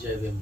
जय भीम.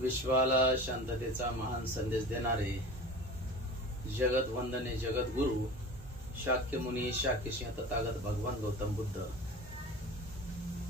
विश्वाला शांततेचा महान संदेश देणारे जगत वंदने जगद्गुरु शाक्य मुनी शाक्य सिंह तथागत भगवान गौतम बुद्ध,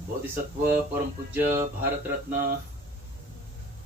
बोधिसत्व परमपूज्य भारतरत्न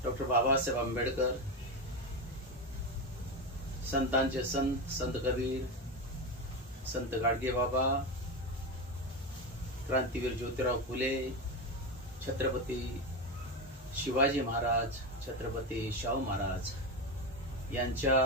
डॉक्टर बाबासाहेब आंबेडकर, संतांचे संत संत कबीर, संत गाडगे बाबा, क्रांतीवीर ज्योतिराव फुले, छत्रपती शिवाजी महाराज, छत्रपती शाहू महाराज यांच्या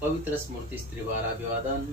पवित्र स्मृतीस त्रिवार अभिवादन.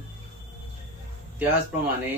त्याचप्रमाणे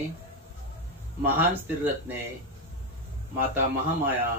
महान स्त्रीरत्ने माता महामाया,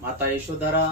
माता यशोधरा,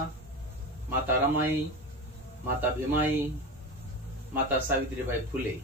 माता रमाई, माता भीमाई, माता सावित्रीबाई फुले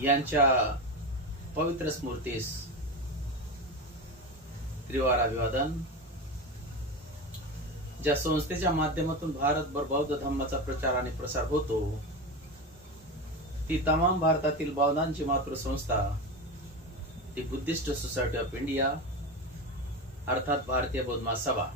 यांच्या पवित्र स्मृतीस त्रिवार अभिवादन. ज्या संस्थेच्या माध्यमातून भारतभर बौद्ध धर्माचा प्रचार आणि प्रसार होतो ती तमाम भारतातील बौद्धांची मातृसंस्था ती बुद्धिस्ट सोसायटी ऑफ इंडिया अर्थात भारतीय बौद्ध महासभा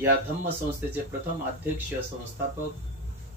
या धम्म संस्थेचे प्रथम अध्यक्ष संस्थापक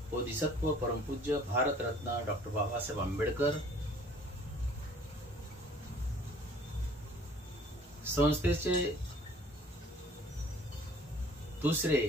बोधिसत्व परमपूज्य भारतरत्न डॉक्टर बाबासाहेब आंबेडकर, संस्थेचे दुसरे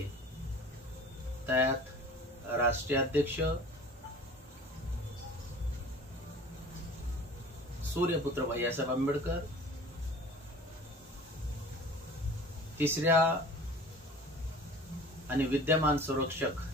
त्यात राष्ट्रीय अध्यक्ष सूर्यपुत्र भैयासाहेब आंबेडकर, तिसऱ्या आणि विद्यमान संरक्षक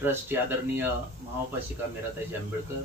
ट्रस्टी आदरणीय महाउपासिका मीराताई आंबेडकर,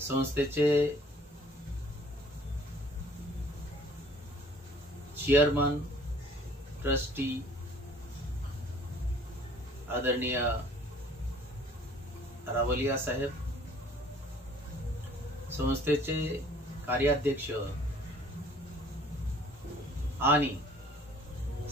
संस्थेचे चेअरमन ट्रस्टी आदरणीय रावलिया साहेब, संस्थेचे कार्याध्यक्ष आणि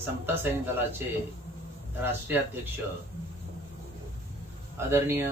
समता सैनिक दलाचे राष्ट्रीय अध्यक्ष आदरणीय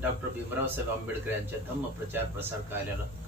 डॉक्टर भीमराव साहेब आंबेडकर यांच्या धम्म प्रचार प्रसार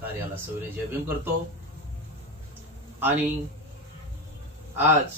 कार्याला सविनय जय भीम करतो. आणि आज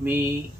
मी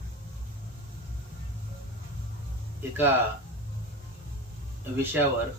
एका विषयावर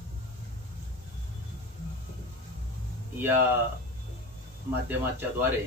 या माध्यमाच्या द्वारे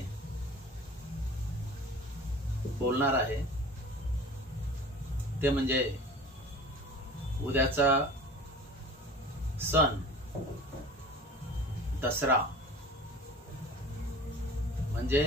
बोलणार आहे. ते म्हणजे उद्याचा सण दसरा म्हणजे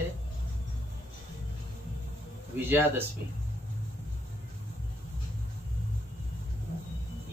विजयादशमी.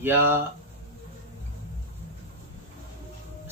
या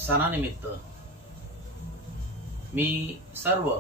सणानिमित्त मी सर्व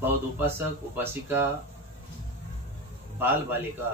बौद्ध उपासक उपासिका बाल बालिका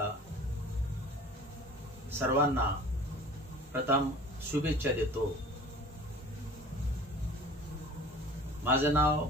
सर्वांना प्रथम शुभेच्छा देतो. माझं नाव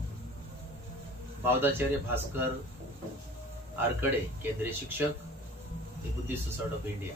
बौद्धाचार्य भास्कर आरकडे, केंद्रीय शिक्षक, बुद्धिस्ट सोसायटी ऑफ इंडिया.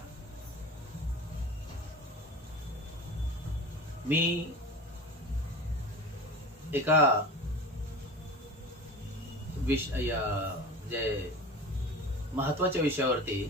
मी एका महत्वाच्या विषयावरती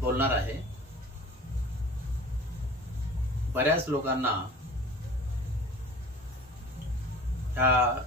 बोलणार आहे. बऱ्याच लोकांना ह्या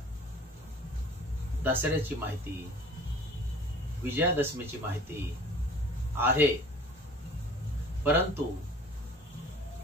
दसऱ्याची माहिती, विजयादशमीची माहिती आहे, परंतु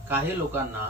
काही लोकांना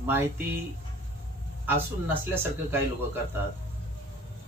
माहिती असून नसल्यासारखं काही लोक करतात,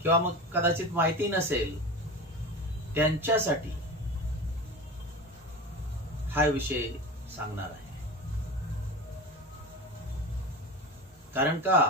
किंवा मग कदाचित माहिती नसेल त्यांच्यासाठी हा विषय सांगणार आहे. कारण का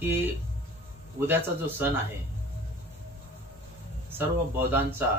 की उद्याचा जो सण आहे सर्व बौद्धांचा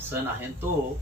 सण आहे, तो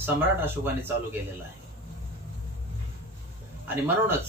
सम्राट अशोकाने चालू केलेला आहे. आणि म्हणूनच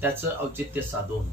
त्याचं औचित्य साधून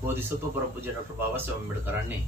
बोधिसत्व परमपूज्य डॉक्टर बाबासाहेब आंबेडकरांनी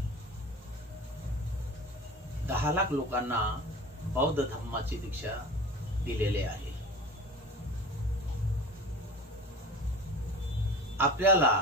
10 लाख लोकांना बौद्ध धम्माची दीक्षा दिलेली आहे. आपल्याला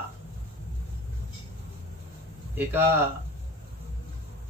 एका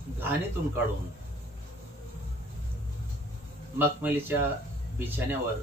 घाणीतून काढून मखमलीच्या बिछाण्यावर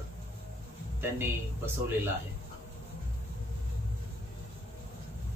त्यांनी बसवलेला आहे.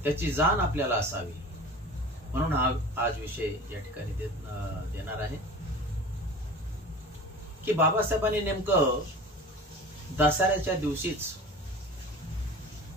त्याची जाण आपल्याला असावी म्हणून हा आज विषय या ठिकाणी देणार आहे की बाबासाहेबांनी नेमकं दसऱ्याच्या दिवशीच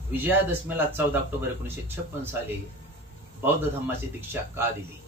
विजयादशमीला 14 ऑक्टोबर 1956 साली बौद्ध धम्माची दीक्षा का दिली.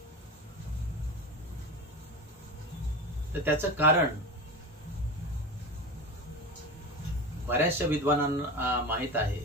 तर त्याचं कारण बऱ्याचशा विद्वानांना माहित आहे,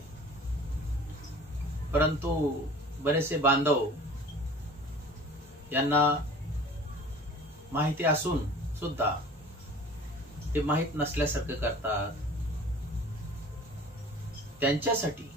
परंतु बरेचसे बांधव यांना माहिती असून सुद्धा ते माहित नसल्यासारखं करतात. त्यांच्यासाठी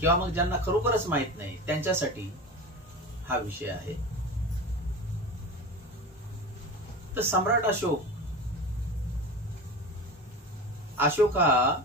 किंवा मग ज्यांना खरोखरच माहित नाही त्यांच्यासाठी हा विषय आहे. तर सम्राट अशोक हा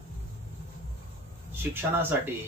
शिक्षणासाठी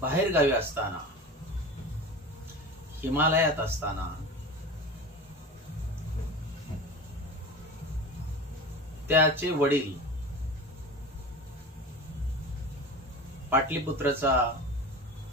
बाहेर गावी असताना, हिमालयात असताना त्याचे वडील पाटलीपुत्रचा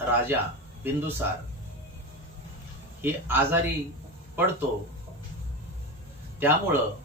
राजा बिंदुसार हे आजारी पडतो. त्यामुळं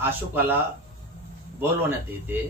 अशोकाला बोलवण्यात येते.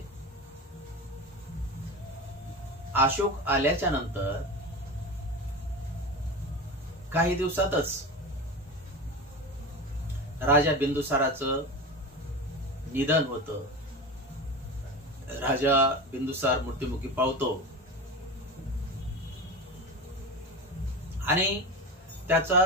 अशोक आल्याच्या नंतर काही दिवसातच राजा बिंदुसाराचं निधन होतं. राजा बिंदुसार मृत्युमुखी पावतो आणि त्याचा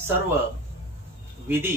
सर्व विधी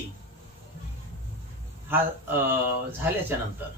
हा झाल्याच्या नंतर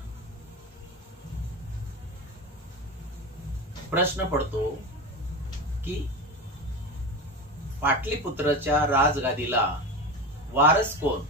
प्रश्न पडतो की पाटलीपुत्रच्या राजगादीला वारस कोण.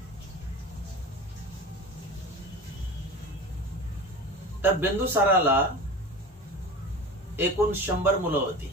तर बिंदुसाराला एकूण 100 मुलं होती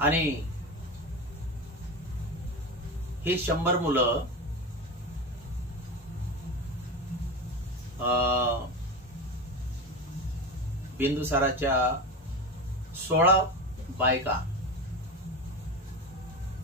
आणि ही 100 मुलं बिंदुसाराच्या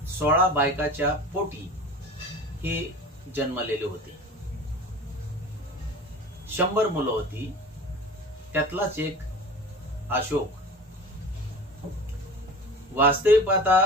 16 बायकाच्या पोटी हे जन्मलेले होते. 100 मुलं होती, त्यातलाच एक अशोक. वास्तविक पाहता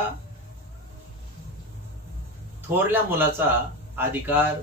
थोरल्या मुलाचा अधिकार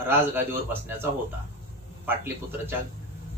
राजगादीवर बसण्याचा होता. पाटलीपुत्रच्या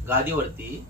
गादीवरती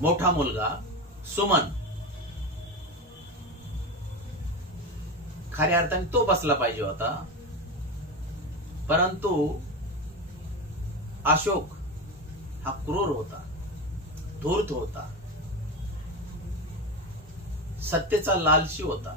मोठा मुलगा सुमन खऱ्या अर्थाने तो बसला पाहिजे होता, परंतु अशोक हा क्रूर होता, धूर्त होता, सत्तेचा लालची होता.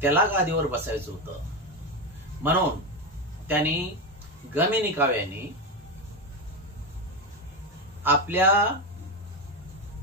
त्याला गादीवर बसायचं होतं म्हणून त्यांनी गमिनी काव्याने आपल्या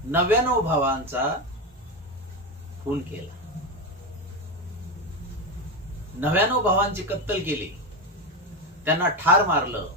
99 भावांचा खून केला. 99 भावांची कत्तल केली, त्यांना ठार मारलं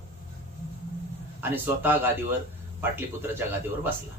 आणि स्वतः गादीवर पाटलीपुत्राच्या गादीवर बसला.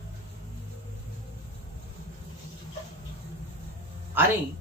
आणि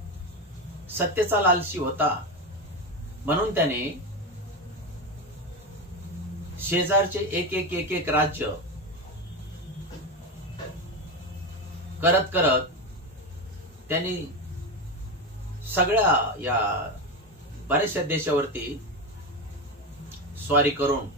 सत्तेचा लालची होता म्हणून त्याने शेजारचे एक राज्य करत त्यांनी सगळ्या या बऱ्याचशा देशावरती स्वारी करून,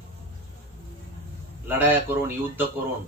लढाया करून, युद्ध करून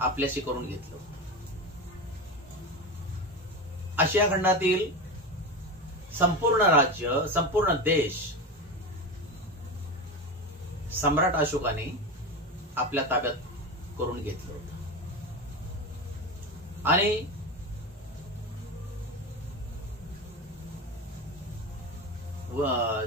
आपल्याशी करून घेतलं. आशिया खंडातील संपूर्ण राज्य, संपूर्ण देश सम्राट अशोकाने आपल्या ताब्यात करून घेतलं होतं. आणि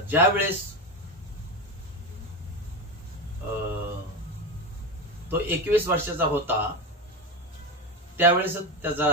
ज्या वेळेस तो 21 वर्षाचा होता त्यावेळेस त्याचा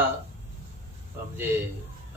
म्हणजे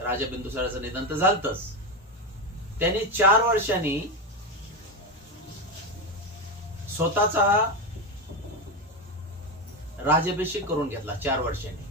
राजा बिंदुसाराचं निधन तर झालंच. त्याने 4 वर्षांनी स्वतःचा राज्याभिषेक करून घेतला 4 वर्षांनी.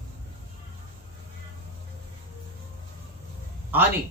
आणि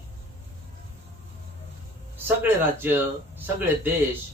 सगळे राज्य, सगळे देश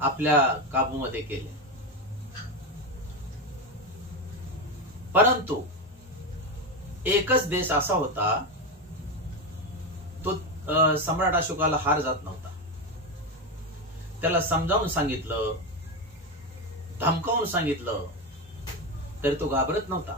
आपल्या काबूमध्ये केले. परंतु एकच देश असा होता तो सम्राट अशोकाला हार जात नव्हता. त्याला समजावून सांगितलं, धमकावून सांगितलं तरी तो घाबरत नव्हता.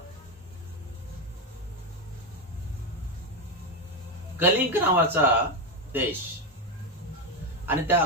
कलिंग नावाचा देश आणि त्या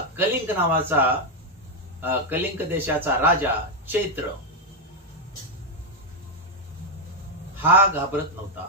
कलिंग देशाचा राजा चैत्र हा घाबरत नव्हता.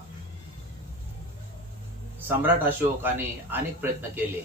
सम्राट अशोकाने अनेक प्रयत्न केले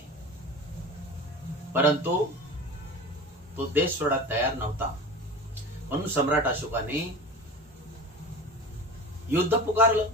परंतु तो देश सोडायला तयार नव्हता. म्हणून सम्राट अशोकाने युद्ध पुकारलं,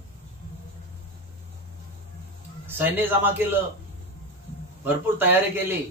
सैन्य जमा केलं, भरपूर तयारी केली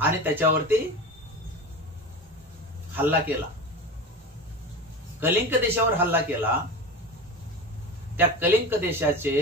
आणि त्याच्यावरती हल्ला केला. कलिंग देशावर हल्ला केला. त्या कलिंग देशाचे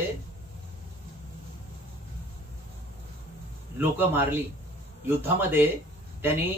लोक मारली. युद्धामध्ये त्यांनी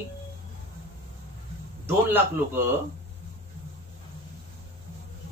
2 लाख लोक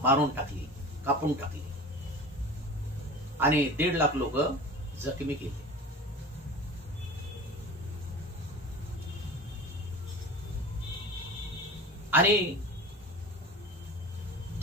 मारून टाकली, कापून टाकली आणि 1.5 लाख लोक जखमी केले. आणि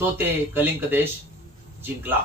तो ते कलिंग देश जिंकला.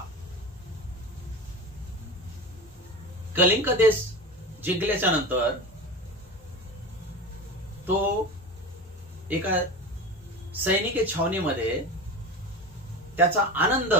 कलिंग देश जिंकल्याच्या नंतर तो एका सैनिकी छावणीमध्ये त्याचा आनंद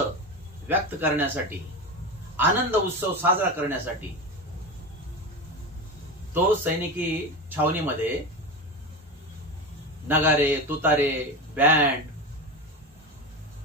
व्यक्त करण्यासाठी, आनंद उत्सव साजरा करण्यासाठी तो सैनिकी छावणीमध्ये नगारे, तुतारे, बँड,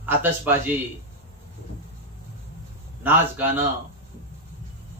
आतषबाजी, नाच गाणं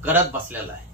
करत बसलेला आहे.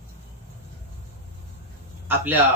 आपल्या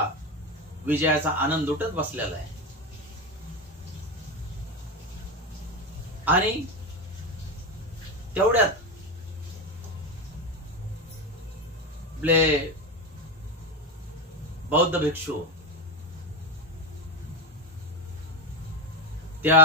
विजयाचा आनंद लुटत बसलेला आहे. आणि तेवढ्यात आपले बौद्ध भिक्षू त्या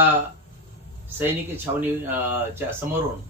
सैनिकी छावणीच्या समोरून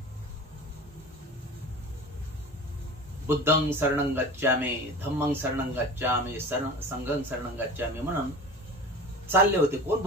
बुद्धं शरणं गच्छामि, धम्मं शरणं गच्छामि, संघं शरणं गच्छामि म्हणून चालले होते. कोण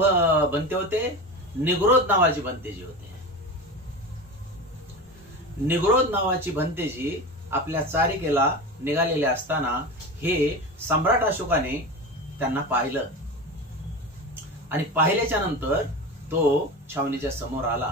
बनते होते? निग्रोध नावाची भंतेजी होते. निग्रोध नावाची भंतेजी आपल्या चारिकेला निघालेले असताना हे सम्राट अशोकाने त्यांना पाहिलं आणि पाहिल्याच्या नंतर तो छावणीच्या समोर आला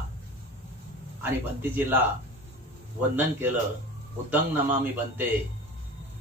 आणि भंतेजीला वंदन केलं. बुद्धं नमामि बनते.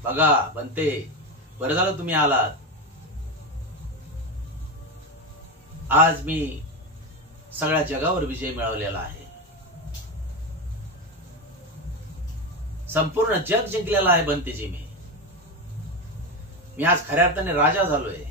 बघा बनते, बरं झालं तुम्ही आलात. आज मी सगळ्या जगावर विजय मिळवलेला आहे. संपूर्ण जग जिंकलेला आहे बनतेजी. मी आज खऱ्या अर्थाने राजा झालोय.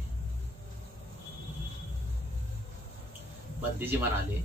बनतेजी म्हणाले,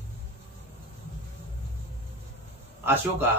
अशोका,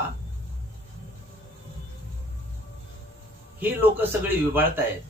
ही लोक सगळी विबाळतायत,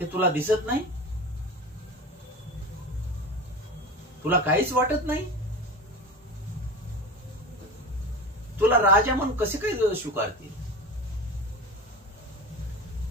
ते तुला दिसत नाही? तुला काहीच वाटत नाही? तुला राजा म्हणून कसे काही स्वीकारतील?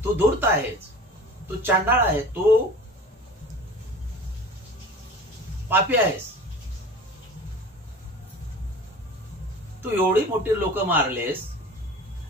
तू धूर्त आहेस, तू चांडाळ आहे, तू पापी आहेस, तू एवढी मोठी लोक मारलेस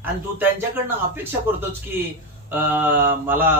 आणि तू त्यांच्याकडनं अपेक्षा करतोस की मला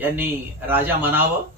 यांनी राजा म्हणावं.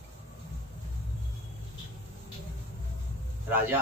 राजा,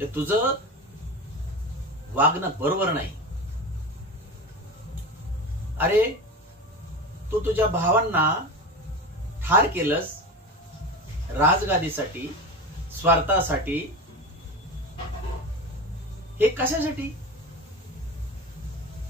हे तुझं वागणं बरोबर नाही. अरे, तू तुझ्या भावांना ठार केलंस राजगादीसाठी, स्वार्थासाठी. हे कशासाठी?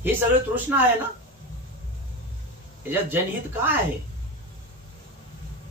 हे सगळे तृष्णा आहे ना? याच्यात जनहित काय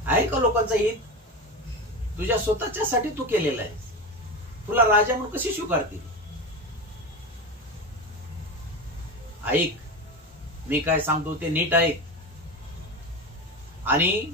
आहे का लोकांचं हित? तुझ्या स्वतःच्यासाठी तू केलेलं आहेस. तुला राजा म्हणून कशी स्वीकारतील? ऐक, मी काय सांगतो ते नीट ऐक. आणि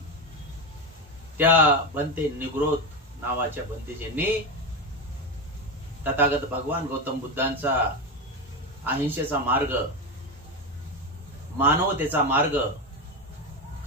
त्या बनते निग्रोध नावाच्या बंदीजींनी तथागत भगवान गौतम बुद्धांचा अहिंसेचा मार्ग, मानवतेचा मार्ग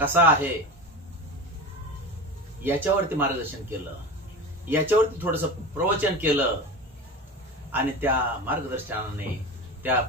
कसा आहे याच्यावरती मार्गदर्शन केलं, याच्यावरती थोडस प्रवचन केलं. आणि त्या मार्गदर्शनाने, त्या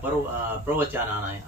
प्रवचनाने,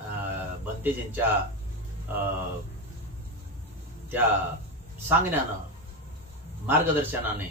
बंतेजींच्या त्या सांगण्यानं, मार्गदर्शनाने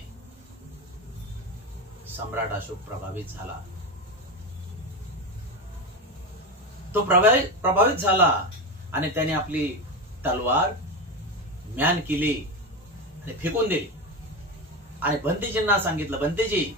सम्राट अशोक प्रभावित झाला. तो प्रभावित झाला आणि त्याने आपली तलवार म्यान केली आणि फेकून दिली. आणि बंतेजींना सांगितलं, बंतेजी,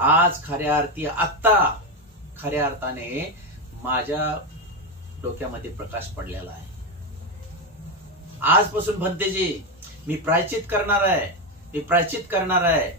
आज आत्ता खऱ्या अर्थाने माझ्या डोक्यामध्ये प्रकाश पडलेला आहे. आजपासून बंतेजी मी प्रायश्चित करणार आहे.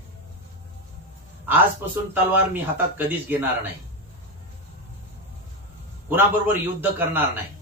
आजपासून तलवार मी हातात कधीच घेणार नाही, कुणाबरोबर युद्ध करणार नाही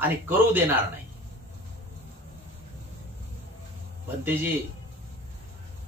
आणि करू देणार नाही. बंतेजी,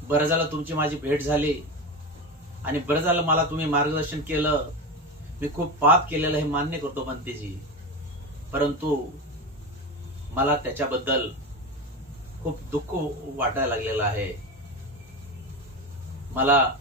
बरं झालं तुमची माझी भेट झाली आणि बरं झालं मला तुम्ही मार्गदर्शन केलं. मी खूप पाप केलेलं हे मान्य करतो बंतेजी, परंतु मला त्याच्याबद्दल खूप दुःख वाटायला लागलेलं आहे. मला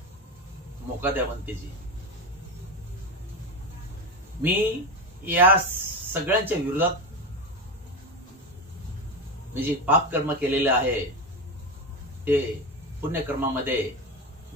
मोका द्या बंतेजी. मी या सगळ्यांच्या विरोधात मी जे पाप कर्म केलेले आहे ते पुण्यकर्मामध्ये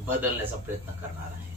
बदलण्याचा प्रयत्न करणार आहे.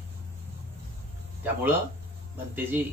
त्यामुळं बंतेजी,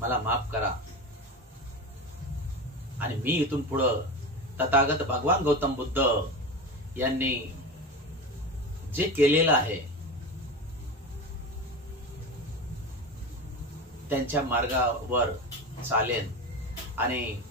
मला माफ करा. आणि मी इथून पुढं तथागत भगवान गौतम बुद्ध यांनी जे केलेलं आहे त्यांच्या मार्गावर चालेन आणि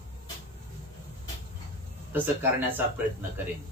तसं करण्याचा प्रयत्न करेन.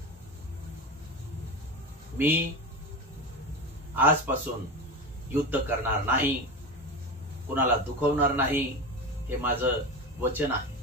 मी आजपासून युद्ध करणार नाही, कुणाला दुखवणार नाही, हे माझं वचन आहे.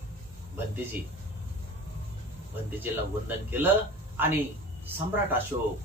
बंतेजीला वंदन केलं आणि सम्राट अशोक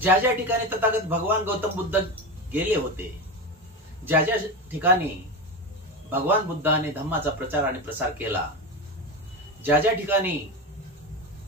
ज्या ज्या ठिकाणी तथागत भगवान गौतम बुद्ध गेले होते, ज्या ज्या ठिकाणी भगवान बुद्धाने धम्माचा प्रचार आणि प्रसार केला, ज्या ज्या ठिकाणी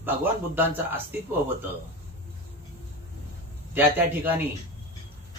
भगवान बुद्धांचं अस्तित्व होतं, त्या त्या ठिकाणी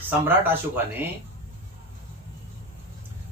सम्राट अशोकाने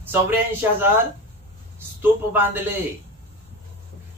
84,000 स्तूप बांधले,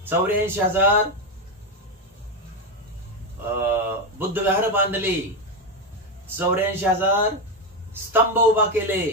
84,000 बुद्ध विहार बांधले, 84,000 स्तंभ उभा केले,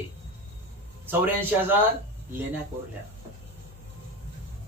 84,000 लेण्या कोरल्या.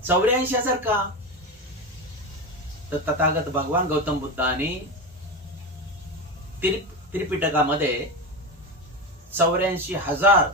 84,000 का? तर तथागत भगवान गौतम बुद्धांनी त्रिपिटकामध्ये 84,000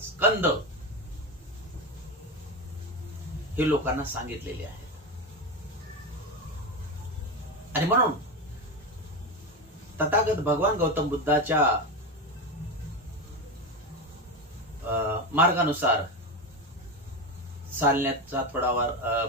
स्कंद हे लोकांना सांगितलेले आहेत. आणि म्हणून तथागत भगवान गौतम बुद्धाच्या मार्गानुसार चालण्याचा थोडा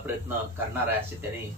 प्रयत्न करणार आहे असे त्यांनी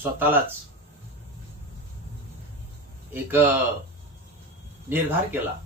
स्वतःलाच एक निर्धार केला.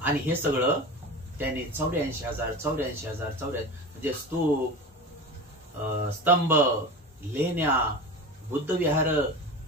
आणि हे सगळं त्यांनी 84,000 म्हणजे स्तूप, स्तंभ, लेण्या, बुद्धविहार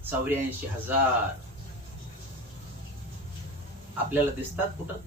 84,000 आपल्याला दिसतात कुठं?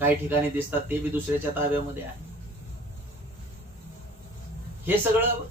काही ठिकाणी दिसतात, ते बी दुसऱ्याच्या ताब्यामध्ये आहे. हे सगळं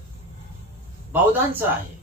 बौद्धांचं आहे.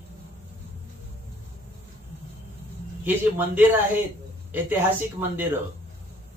हे जे मंदिर आहेत, ऐतिहासिक मंदिर,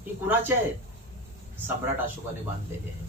ही कुणाचे आहेत? सम्राट अशोकाने बांधलेले आहेत.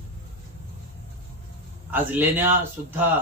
आज लेण्या सुद्धा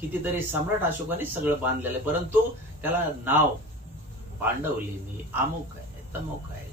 कितीतरी सम्राट अशोकाने सगळं बांधलेलं आहे, परंतु त्याला नाव पांडव लेणी, अमुक आहे, तमुक आहे,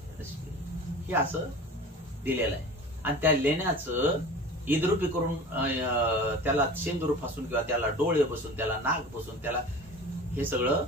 हे असं दिलेलं आहे. आणि त्या लेण्याचं इद्रुपी करून त्याला शेंदूर फासून किंवा त्याला डोळे बसून, त्याला नाक बसून, त्याला हे सगळं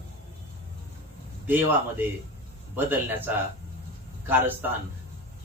देवामध्ये बदलण्याचा कारस्थान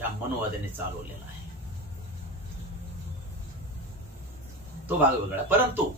या मनोवाद्याने चालवलेला आहे. तो भाग वेगळा. परंतु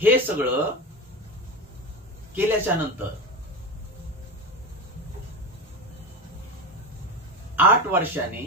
हे सगळं केल्याच्या नंतर 8 वर्षांनी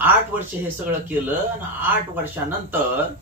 8 वर्ष हे सगळं केलं आणि 8 वर्षानंतर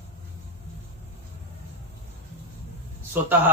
स्वतः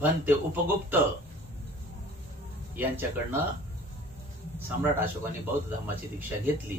भंते उपगुप्त यांच्याकडनं सम्राट अशोकाने बौद्ध धर्माची दीक्षा घेतली.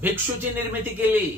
भिक्षूची निर्मिती केली.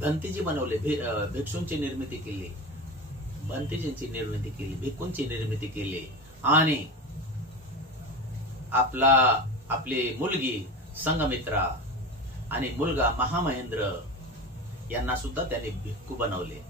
भंतीजी बनवले, भिक्षूंची निर्मिती केली, भंतीजींची निर्मिती केली, भिक्खूंची निर्मिती केली. आणि आपली मुलगी संघमित्रा आणि मुलगा महामहेंद्र यांना सुद्धा त्यांनी भिक्खू बनवले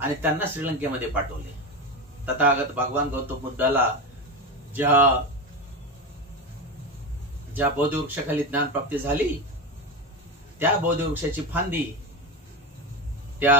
आणि त्यांना श्रीलंकेमध्ये पाठवले. तथागत भगवान गौतम बुद्धाला ज्या बोधिवृक्षाखाली ज्ञान प्राप्ती झाली, त्या बोधिवृक्षाची फांदी त्या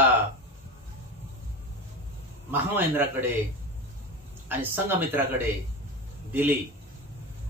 महामहेंद्राकडे आणि संघमित्राकडे दिली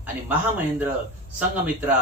आणि महामहेंद्र संघमित्रा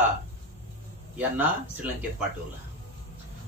यांना श्रीलंकेत पाठवलं.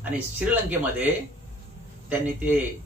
आणि श्रीलंकेमध्ये त्यांनी ती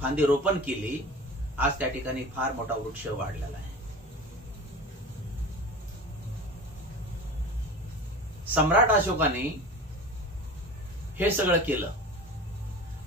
फांदी रोपण केली. आज त्या ठिकाणी फार मोठा वृक्ष वाढलेला आहे. सम्राट अशोकाने हे सगळं केलं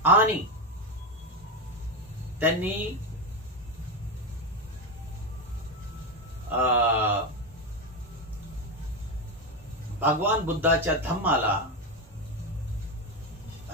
आणि त्यांनी भगवान बुद्धाच्या धम्माला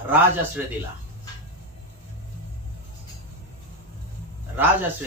राजाश्रय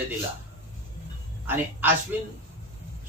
दिला आणि आश्विन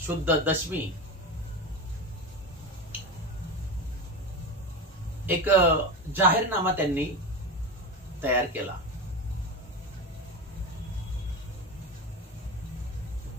शुद्ध दशमी एक जाहीरनामा त्यांनी तयार केला.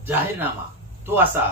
जाहीरनामा तो असा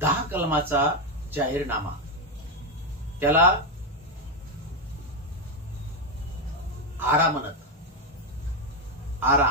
10 कलमाचा जाहीरनामा. त्याला आरा म्हणत. आरा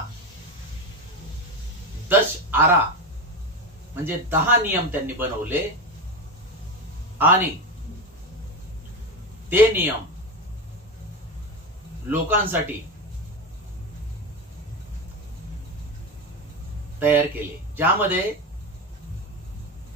10 आरा म्हणजे 10 नियम त्यांनी बनवले आणि ते नियम लोकांसाठी तयार केले, ज्यामध्ये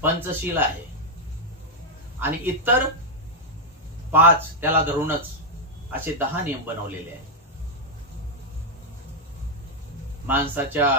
पंचशील आहे आणि इतर 5 त्याला धरूनच असे 10 नियम बनवलेले आहेत. माणसाच्या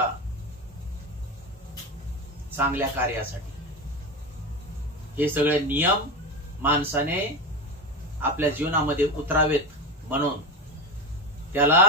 चांगल्या कार्यासाठी हे सगळे नियम माणसाने आपल्या जीवनामध्ये उतरावेत म्हणून त्याला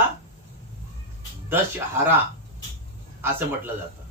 दशहरा असं म्हटलं जातं.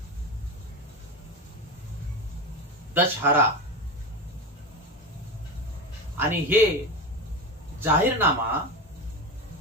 दशहरा. आणि हे जाहीरनामा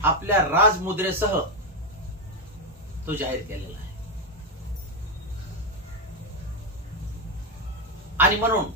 आपल्या राजमुद्रेसह तो जाहीर केलेला आहे. आणि म्हणून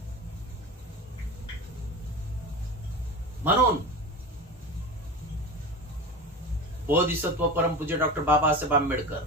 बोधिसत्व परमपूज्य डॉक्टर बाबासाहेब आंबेडकर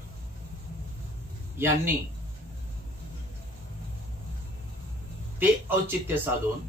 यांनी ते औचित्य साधून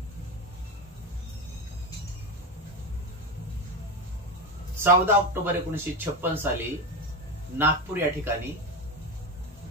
14 ऑक्टोबर 1956 साली नागपूर या ठिकाणी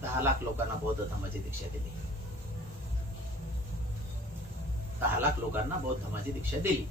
10 लाख लोकांना बौद्ध धर्माची दीक्षा दिली. 10 लाख लोकांना बौद्ध धर्माची दीक्षा दिली.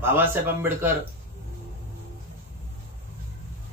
बाबासाहेब आंबेडकर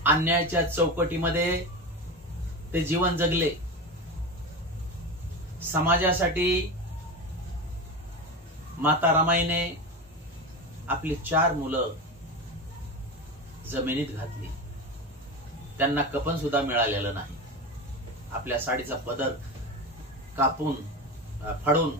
अन्यायाच्या चौकटीमध्ये ते जीवन जगले. समाजासाठी माता रमाईने आपली 4 मुलं जमिनीत घातली. त्यांना कफन सुद्धा मिळालेलं नाही. आपल्या साडीचा पदर कापून फाडून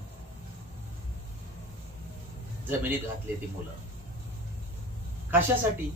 जमिनीत घातली ती मुलं. कशासाठी?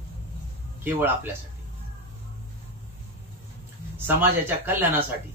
केवळ आपल्यासाठी, समाजाच्या कल्याणासाठी.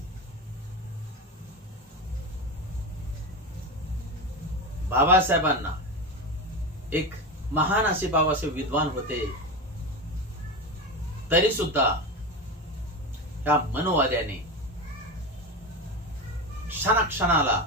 बाबासाहेबांना एक महान असे बाबासाहेब विद्वान होते, तरी सुद्धा त्या मनोवाद्याने क्षणाक्षणाला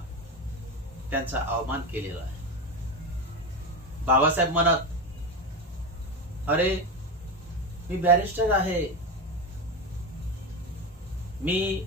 त्यांचा अवमान केलेला आहे. बाबासाहेब म्हणत, अरे मी बॅरिस्टर आहे, मी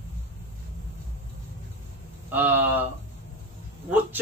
उच्च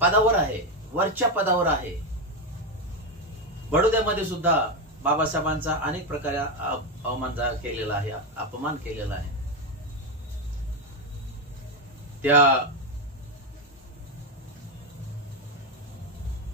पदावर आहे, वरच्या पदावर आहे. बडोद्यामध्ये सुद्धा बाबासाहेबांचा अनेक प्रकारे अवमान केलेला आहे, अपमान केलेला आहे. त्या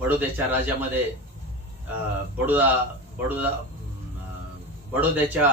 बडोद्याच्या राज्यामध्ये बडोद्याच्या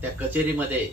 त्या कचेरीमध्ये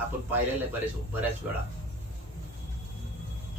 आपण पाहिलेलं आहे बऱ्याच वेळा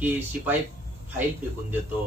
की शिपाई फाईल फेकून देतो,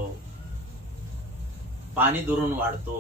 पाणी दुरून वाढतो.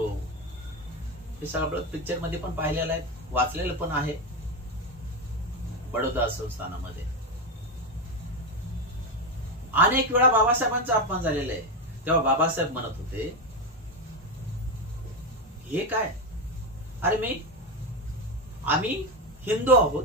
हे सगळं पिक्चर मध्ये पण पाहिलेलं आहे, वाचलेलं पण आहे. बडोदा संस्थानामध्ये अनेक वेळा बाबासाहेबांचा अपमान झालेला आहे. तेव्हा बाबासाहेब म्हणत होते, हे काय, अरे आम्ही हिंदू आहोत,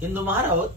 हिंदू महार आहोत,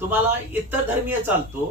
तुम्हाला इतर धर्मीय चालतो,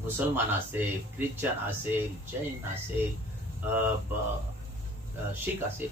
मुसलमान असेल, ख्रिश्चन असेल, जैन असेल, शीख असेल,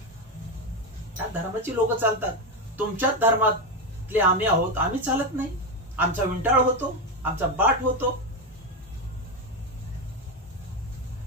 त्या धर्माची लोक चालतात. तुमच्याच धर्मातले आम्ही आहोत, आम्ही चालत नाही. आमचा विंटाळ होतो, आमचा बाट होतो.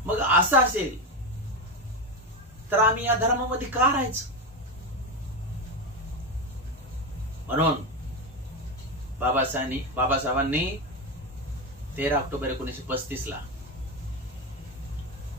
मग असं असेल तर आम्ही या धर्मामध्ये का राहायचं? म्हणून बाबासाहेबांनी 13 ऑक्टोबर 1935 ला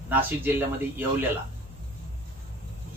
नाशिक जिल्ह्यामध्ये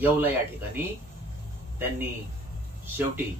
येवला या ठिकाणी त्यांनी शेवटी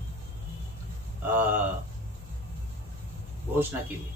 घोषणा केली,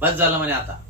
बस झालं म्हणे, आता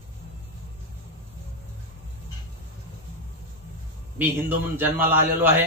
मी हिंदू म्हणून जन्माला आलेलो आहे,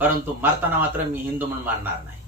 परंतु मरताना मात्र मी हिंदू म्हणून मारणार नाही.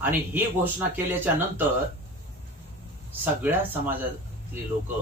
आणि ही घोषणा केल्याच्या नंतर सगळ्या समाजातली लोक,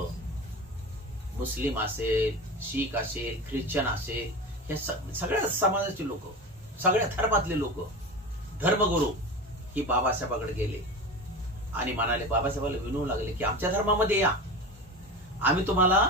मुस्लिम असेल, शीख असेल, ख्रिश्चन असेल, या सगळ्या समाजाचे लोक, सगळ्या धर्मातले लोक, धर्मगुरू ही बाबासाहेबांकडे गेले आणि म्हणाले, बाबासाहेबांना विनवू लागले की आमच्या धर्मामध्ये या, आम्ही तुम्हाला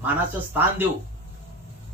मानाचं स्थान देऊ,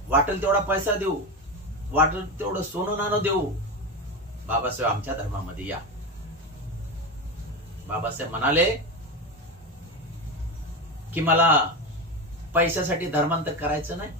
वाटेल तेवढा पैसा देऊ, वाटेल तेवढं सोनं नाणं देऊ, बाबासाहेब आमच्या धर्मामध्ये या. बाबासाहेब म्हणाले की मला पैशासाठी धर्मांतर करायचं नाही,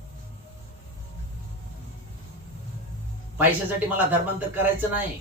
पैशासाठी मला धर्मांतर करायचं नाही.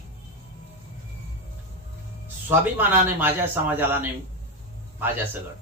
स्वाभिमानाने माझ्या समाजाला माझ्या सगळं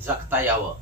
जगता यावं,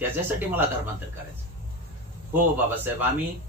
त्याच्यासाठी मला धर्मांतर करायचं. हो बाबासाहेब, आम्ही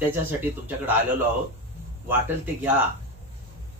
त्याच्यासाठी तुमच्याकडे आलेलो आहोत, वाटेल ते घ्या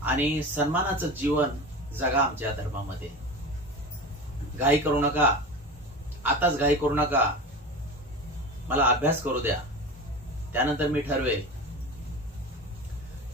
आणि सन्मानाचं जीवन जगा आमच्या धर्मामध्ये. घाई करू नका, आताच घाई करू नका, मला अभ्यास करू द्या, त्यानंतर मी ठरवे.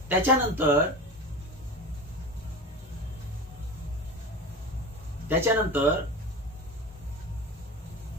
त्याच्यानंतर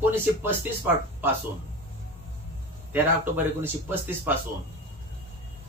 1935 पासून 13 ऑक्टोबर 1935 पासून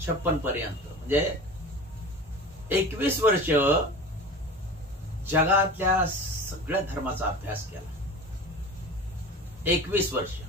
56 पर्यंत म्हणजे 21 वर्ष जगातल्या सगळ्या धर्माचा अभ्यास केला. 21 वर्ष.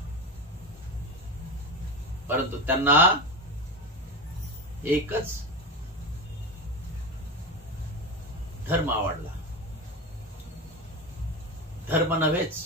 परंतु त्यांना एकच धर्म आवडला. धर्म नव्हेच,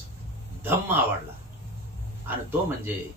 धम्म आवडला. आणि तो म्हणजे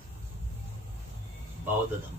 बौद्ध धम्म.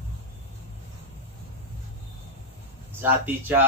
जातीच्या,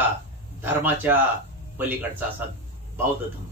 धर्माच्या पलीकडचा असा बौद्ध धम्म.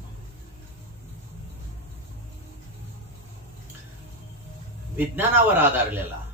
विज्ञानावर आधारलेला,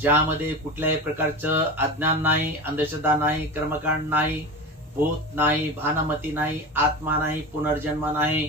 ज्यामध्ये कुठल्याही प्रकारचं अज्ञान नाही, अंधश्रद्धा नाही, कर्मकांड नाही, भूत नाही, भानमती नाही, आत्मा नाही, पुनर्जन्म नाही,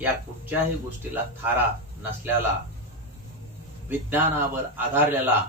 या कुठच्याही गोष्टीला थारा नसलेला, विज्ञानावर आधारलेला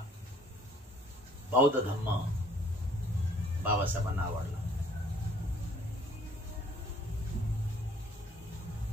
बौद्ध धम्म बाबासाहेबांना आवडला.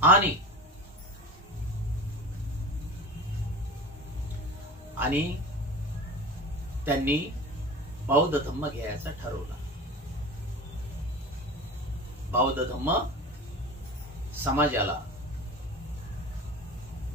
आणि त्यांनी बौद्ध धम्म घ्यायचा ठरवला. बौद्ध धम्म समाजाला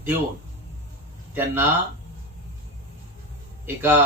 देऊन त्यांना एका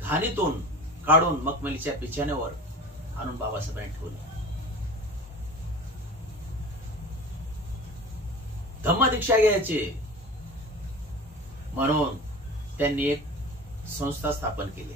घाणीतून काढून मखमलीच्या बिछाण्यावर आणून बाबासाहेबांनी ठेवलं. धम्म दीक्षा घ्यायची म्हणून त्यांनी एक संस्था स्थापन केली.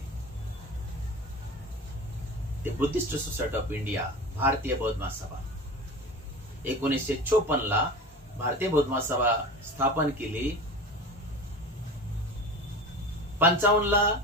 ते बुद्धिस्ट सोसायटी ऑफ इंडिया, भारतीय बौद्ध महासभा. 1954 भारतीय बौद्ध महासभा स्थापन केली. 55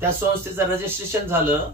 त्या संस्थेचं रजिस्ट्रेशन झालं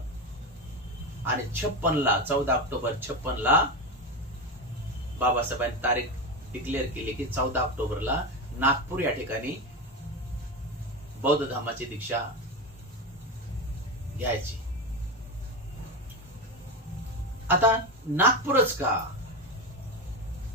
आणि 14 ऑक्टोबर 56 बाबासाहेबांनी तारीख डिक्लेअर केली की 14 ऑक्टोबरला नागपूर या ठिकाणी बौद्ध धम्माची दीक्षा घ्यायची. आता नागपूरच का?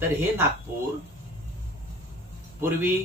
तर हे नागपूर पूर्वी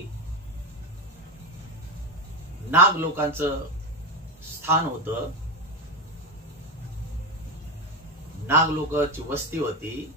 नाग लोकांचं स्थान होतं. नाग लोकांची वस्ती होती.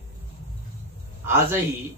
आजही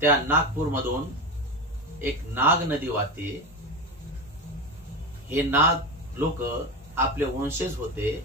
त्या नागपूर मधून एक नाग नदी वाहते. हे नाग लोक आपले वंशज होते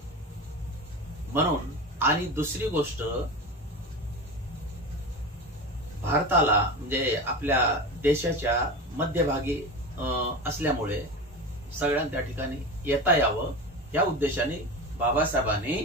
म्हणून. आणि दुसरी गोष्ट, भारताला म्हणजे आपल्या देशाच्या मध्यभागी असल्यामुळे सगळ्यांना त्या ठिकाणी येता यावं या उद्देशाने बाबासाहेबांनी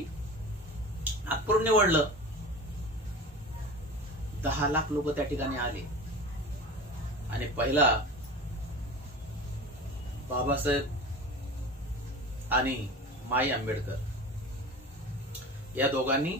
नागपूर निवडलं. 10 लाख लोक त्या ठिकाणी आले. आणि पहिला बाबासाहेब आणि माई आंबेडकर या दोघांनी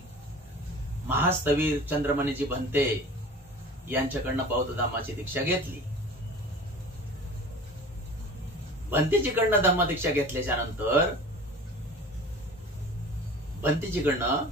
महास्थवीर चंद्रमणीजी भंते यांच्याकडनं बौद्ध धम्माची दीक्षा घेतली. भंतेजीकडनं धम्म दीक्षा घेतल्याच्या नंतर भंतेजीकडनं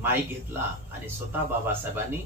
माई घेतला आणि स्वतः बाबासाहेबांनी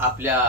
आपल्या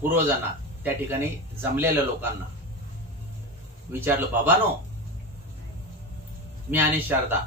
पूर्वजांना, त्या ठिकाणी जमलेल्या लोकांना विचारलं, बाबानो, मी आणि शारदा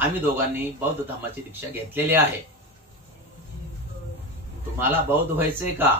आम्ही दोघांनी बौद्ध धम्माची दीक्षा घेतलेली आहे. तुम्हाला बौद्ध व्हायचंय का?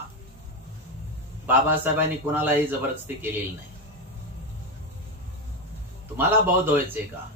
बाबासाहेबांनी कुणालाही जबरदस्ती केलेली नाही. तुम्हाला बौद्ध व्हायचंय का?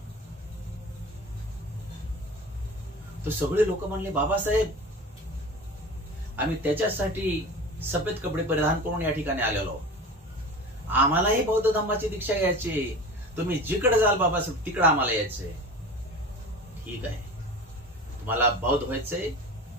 तो सगळे लोक म्हणले, बाबासाहेब, आम्ही त्याच्यासाठी सफेद कपडे परिधान करून या ठिकाणी आलेलो. आम्हालाही बौद्ध धम्माची दीक्षा घ्यायची. तुम्ही जिकडे जाल बाबासाहेब तिकडे आम्हाला यायचंय. ठीक आहे, तुम्हाला बौद्ध व्हायचंय,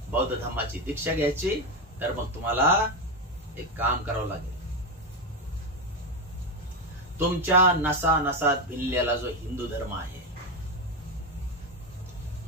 बौद्ध धम्माची दीक्षा घ्यायची, तर मग तुम्हाला एक काम करावं लागेल. तुमच्या नसा नसात भिनलेला जो हिंदू धर्म आहे,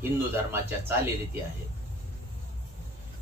हिंदू धर्माच्या चालीरीती आहेत,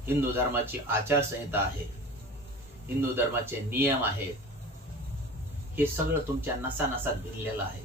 हिंदू धर्माची आचारसंहिता आहे, हिंदू धर्माचे नियम आहेत, हे सगळं तुमच्या नसा नसात भिनलेलं आहे.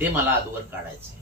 ते मला अगोदर काढायचे.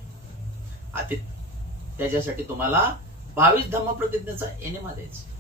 आता त्याच्यासाठी तुम्हाला 22 धम्म प्रतिज्ञेचा एनिमा द्यायचा.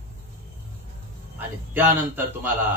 आणि त्यानंतर तुम्हाला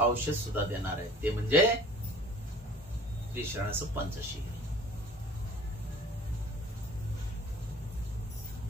औषध सुद्धा देणार आहे, ते म्हणजे श्रीशरणाचं पंचशील.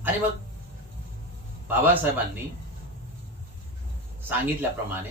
आणि मग बाबासाहेबांनी सांगितल्याप्रमाणे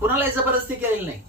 कुणालाही जबरदस्ती केलेली नाही.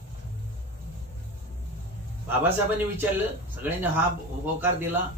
बाबासाहेबांनी विचारलं, सगळ्यांनी हा होकार दिला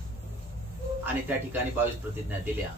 आणि त्या ठिकाणी 22 प्रतिज्ञा दिल्या.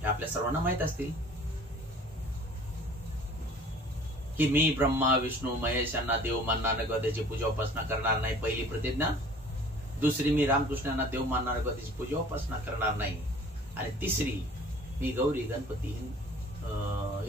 हे आपल्या सर्वांना माहित असतील की मी ब्रह्मा विष्णू महेश यांना देव मानणार नाही, त्याची पूजा उपासना करणार नाही, पहिली प्रतिज्ञा. दुसरी, मी रामकृष्णांना देव मानणार नाही, त्याची पूजा उपासना करणार नाही. आणि तिसरी, मी गौरी गणपती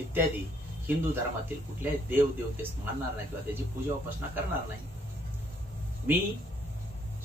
इत्यादी हिंदू धर्मातील कुठल्याही देव देवतेस मानणार नाही किंवा त्याची पूजा उपासना करणार नाही. मी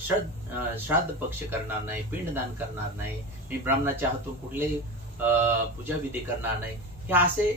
श्राद्ध पक्ष करणार नाही, पिंडदान करणार नाही, मी ब्राह्मणाच्या हातून कुठलेही पूजा विधी करणार नाही. हे असे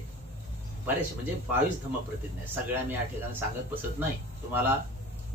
बरेचसे म्हणजे 22 धम्म प्रतिज्ञा. सगळ्या मी या ठिकाणी सांगत बसत नाही, तुम्हाला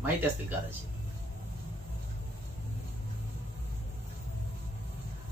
माहिती असतील कदाचित.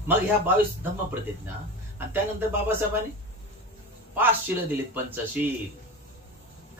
मग ह्या 22 धम्म प्रतिज्ञा आणि त्यानंतर बाबासाहेबांनी 5 शील दिलीत. पंचशील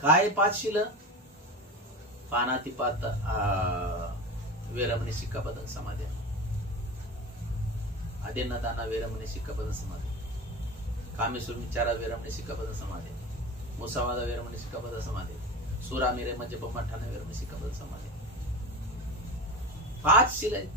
काय? 5 शील: पानातिपात वेरमणी सिक्कापद समाधी, अदेन्नदाना वेरमणी सिक्कापद समाधी, कामेसुमिचारा वेरमणी सिक्कापद समाधी, मुसावादा वेरमणी सिक्कापद समाधी, सुरामिरे मज्जपमठाना वेरमणी सिक्कापद समाधी. 5 शील आहेत.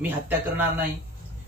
मी हत्या करणार नाही,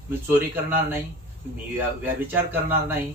मी चोरी करणार नाही, मी व्यभिचार करणार नाही,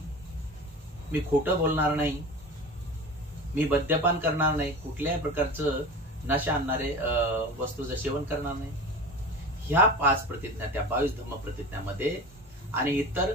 मी खोटं बोलणार नाही, मी मद्यपान करणार नाही, कुठल्याही प्रकारचं नशा आणणारे वस्तूचं सेवन करणार नाही. ह्या 5 प्रतिज्ञा त्या 22 धम्म प्रतिज्ञामध्ये आणि इतर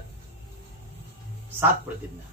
7 प्रतिज्ञा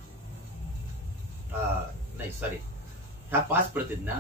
ह्या 5 प्रतिज्ञा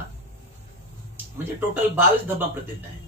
म्हणजे टोटल 22 धम्म प्रतिज्ञा आहेत.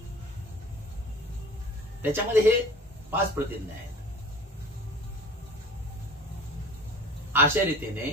त्याच्यामध्ये हे 5 प्रतिज्ञा आहेत. अशा रीतीने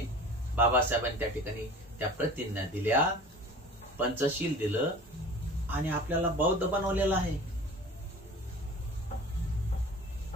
बाबासाहेबांनी त्या ठिकाणी त्या प्रतिज्ञा दिल्या, पंचशील दिलं आणि आपल्याला बौद्ध बनवलेला आहे.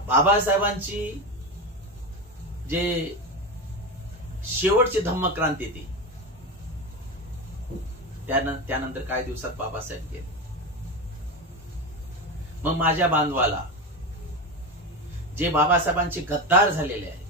बाबासाहेबांची जे शेवटची धम्मक्रांती ती त्यानंतर काही दिवसात बाबासाहेब गेले. मग माझ्या बांधवाला जे बाबासाहेबांचे गद्दार झालेले आहेत,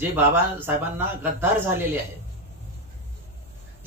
जे बाबासाहेबांना गद्दार झालेले आहेत,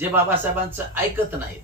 जे बाबासाहेबांचं ऐकत नाहीत,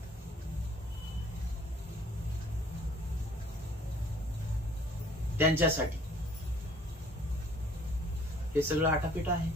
त्यांच्यासाठी हे सगळं आटापिटा आहे.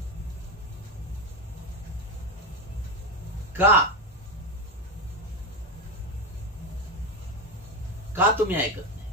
का तुम्ही ऐकत नाही?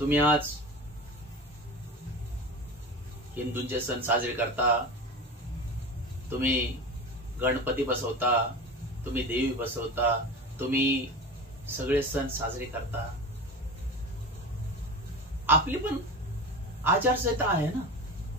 तुम्ही आज हिंदूंचे सण साजरे करता, तुम्ही गणपती बसवता, तुम्ही देवी बसवता, तुम्ही सगळे सण साजरे करता. आपली पण आचारसंहिता आहे ना,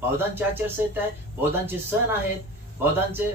बौद्धांची आचारसंहिता आहे, बौद्धांचे सण आहेत, बौद्धांचे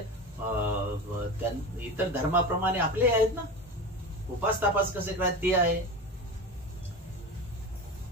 इतर धर्माप्रमाणे आपले आहेत ना, उपास तापास कसे करायचे ते आहे.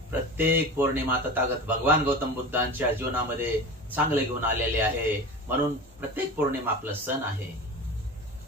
प्रत्येक पौर्णिमा तथागत भगवान गौतम बुद्धांच्या जीवनामध्ये चांगले घेऊन आलेले आहे, म्हणून प्रत्येक पौर्णिमा आपला सण आहे.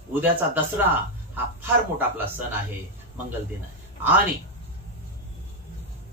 उद्याचा दसरा हा फार मोठा आपला सण आहे, मंगल दिन आहे. आणि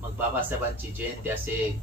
मग बाबासाहेबांची जयंती असेल,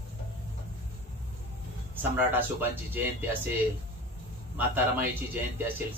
सम्राट अशोकांची जयंती असेल, माता रमाईची जयंती असेल,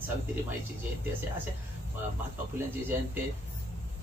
सावित्रीमाईची जयंती असेल, असे महात्मा फुल्यांची जयंती,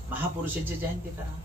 महापुरुषांची जयंती करा.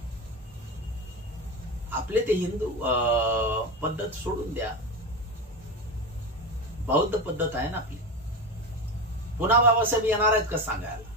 आपले ते हिंदू पद्धत सोडून द्या, बौद्ध पद्धत आहे ना आपली. पुन्हा बाबासाहेब येणार आहेत का सांगायला?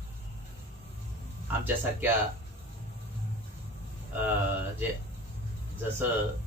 आमच्यासारख्या जसं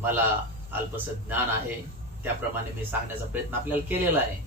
मला अल्पसं ज्ञान आहे त्याप्रमाणे मी सांगण्याचा प्रयत्न आपल्याला केलेला आहे.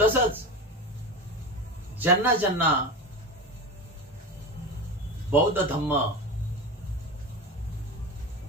तसंच ज्यांना ज्यांना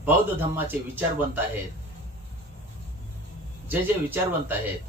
बौद्ध धम्माचे विचारवंत आहेत, जे विचारवंत आहेत,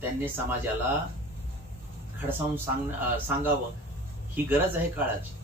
त्यांनी समाजाला खडसावून सांगावं, ही गरज आहे काळाची.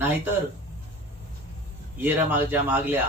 नाहीतर येरा मागच्या मागल्या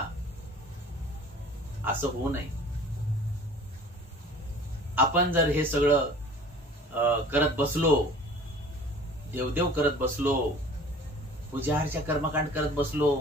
असं होऊ नये. आपण जर हे सगळं करत बसलो, देवदेव करत बसलो, पूजा अर्चा कर्मकांड करत बसलो,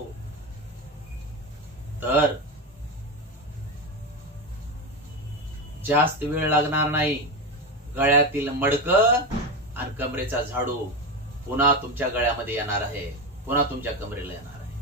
तर जास्त वेळ लागणार नाही. गळ्यातील मडकं आणि कमरेचा झाडू पुन्हा तुमच्या गळ्यामध्ये येणार आहे, पुन्हा तुमच्या कमरेला येणार आहे.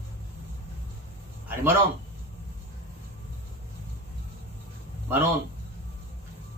आणि म्हणून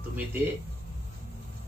तुम्ही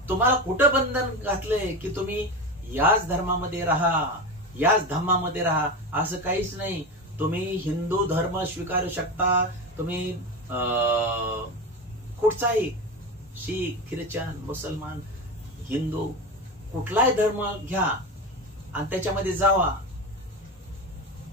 तुम्हाला कुठं बंधन घातलंय की तुम्ही याच धर्मामध्ये राहा, याच धम्मामध्ये राहा, असं काहीच नाही. तुम्ही हिंदू धर्म स्वीकारू शकता, तुम्ही कुठचाही शीख, ख्रिश्चन, मुसलमान, हिंदू कुठलाही धर्म घ्या आणि त्याच्यामध्ये जावा,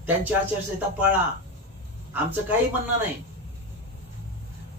त्यांची आचारसंहिता पाळा, आमचं काही म्हणणं नाही.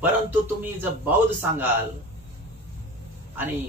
परंतु तुम्ही जर बौद्ध सांगाल आणि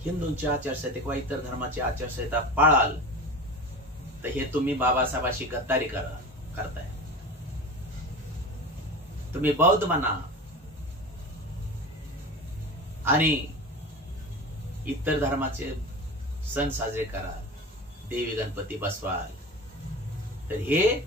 हिंदूंची आचारसंहिता किंवा इतर धर्माची आचारसंहिता पाळाल, तर हे तुम्ही बाबासाहेबांशी गद्दारी करताय. तुम्ही बौद्ध म्हणा आणि इतर धर्माचे सण साजरे कराल, देवी गणपती बसवाल, तर हे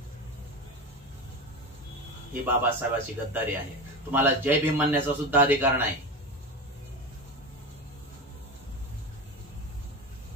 बाबासाहेबांची गद्दारी आहे. तुम्हाला जय भीम म्हणण्याचा सुद्धा अधिकार नाही.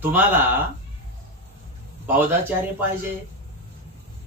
तुम्हाला बौद्धाचार्य पाहिजे,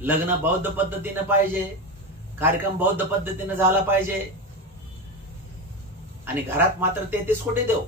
लग्न बौद्ध पद्धतीनं पाहिजे, कार्यक्रम बौद्ध पद्धतीनं झाला पाहिजे, आणि घरात मात्र 33 कोटी देव.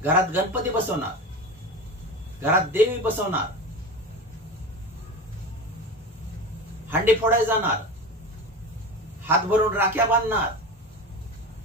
घरात गणपती बसवणार, घरात देवी बसवणार, हांडी फोडायला जाणार, हात भरून राख्या बांधणार,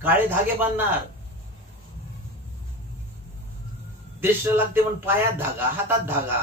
काळे धागे बांधणार, दृष्ट लागते म्हणून पायात धागा, हातात धागा,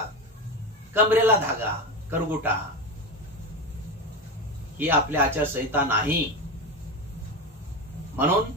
कमरेला धागा, करगुटा. ही आपली आचारसंहिता नाही. म्हणून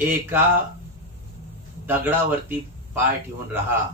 एका दगडावरती पाय ठेवून राहा.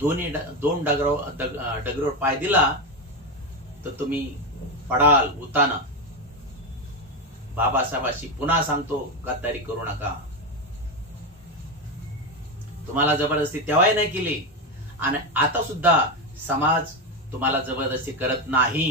दोन डगरावर पाय दिला तर तुम्ही पडाल उताना. बाबासाहेबांशी पुन्हा सांगतो, गद्दारी करू नका. तुम्हाला जबरदस्ती तेव्हाही नाही केली आणि आता सुद्धा समाज तुम्हाला जबरदस्ती करत नाही.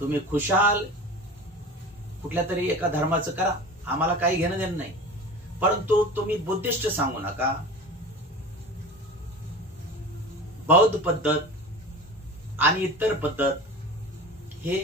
तुम्ही खुशाल कुठल्या तरी एका धर्माचं करा, आम्हाला काही घेणं देणं नाही. परंतु तुम्ही बुद्धिस्ट सांगू नका, बौद्ध पद्धत आणि इतर पद्धत हे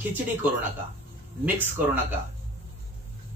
खिचडी करू नका, मिक्स करू नका.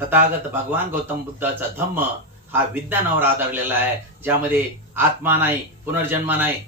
तथागत भगवान गौतम बुद्धाचा धम्म हा विज्ञानावर आधारलेला आहे, ज्यामध्ये आत्मा नाही, पुनर्जन्म नाही,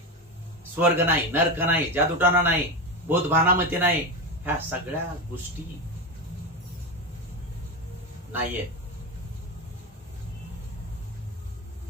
स्वर्ग नाही, नरक नाही, जादूटोणा नाही, भूत भानामती नाही, ह्या सगळ्या गोष्टी नाहीये.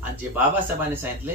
आणि जे बाबासाहेबांनी सांगितले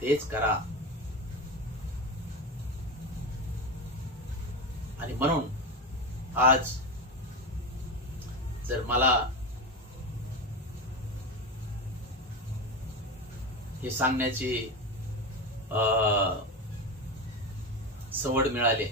तेच करा. आणि म्हणून आज जर मला हे सांगण्याची सवड मिळाली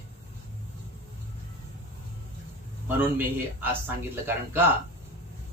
म्हणून मी हे आज सांगितलं. कारण का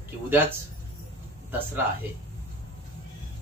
की उद्याच दसरा आहे,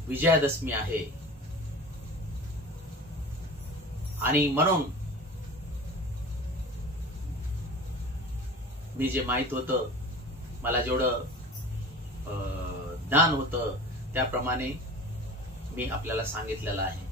विजयादशमी आहे. आणि म्हणून मी जे माहित होतं, मला जेवढं ज्ञान होतं त्याप्रमाणे मी आपल्याला सांगितलेलं आहे.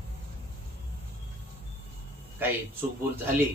काही चूकभूल झाली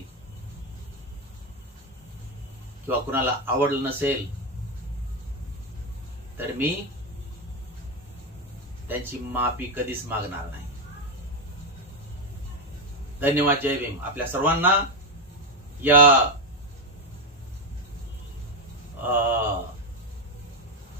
किंवा कुणाला आवडलं नसेल तर मी त्यांची माफी कधीच मागणार नाही. धन्यवाद. जय भीम. आपल्या सर्वांना या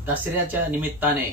दसऱ्याच्या निमित्ताने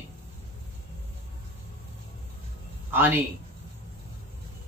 आणि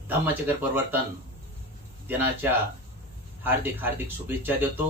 धम्मचक्र परिवर्तन दिनाच्या हार्दिक हार्दिक शुभेच्छा देतो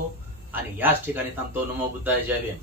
आणि याच ठिकाणी थांबतो. नमो बुद्धाय. जय भीम.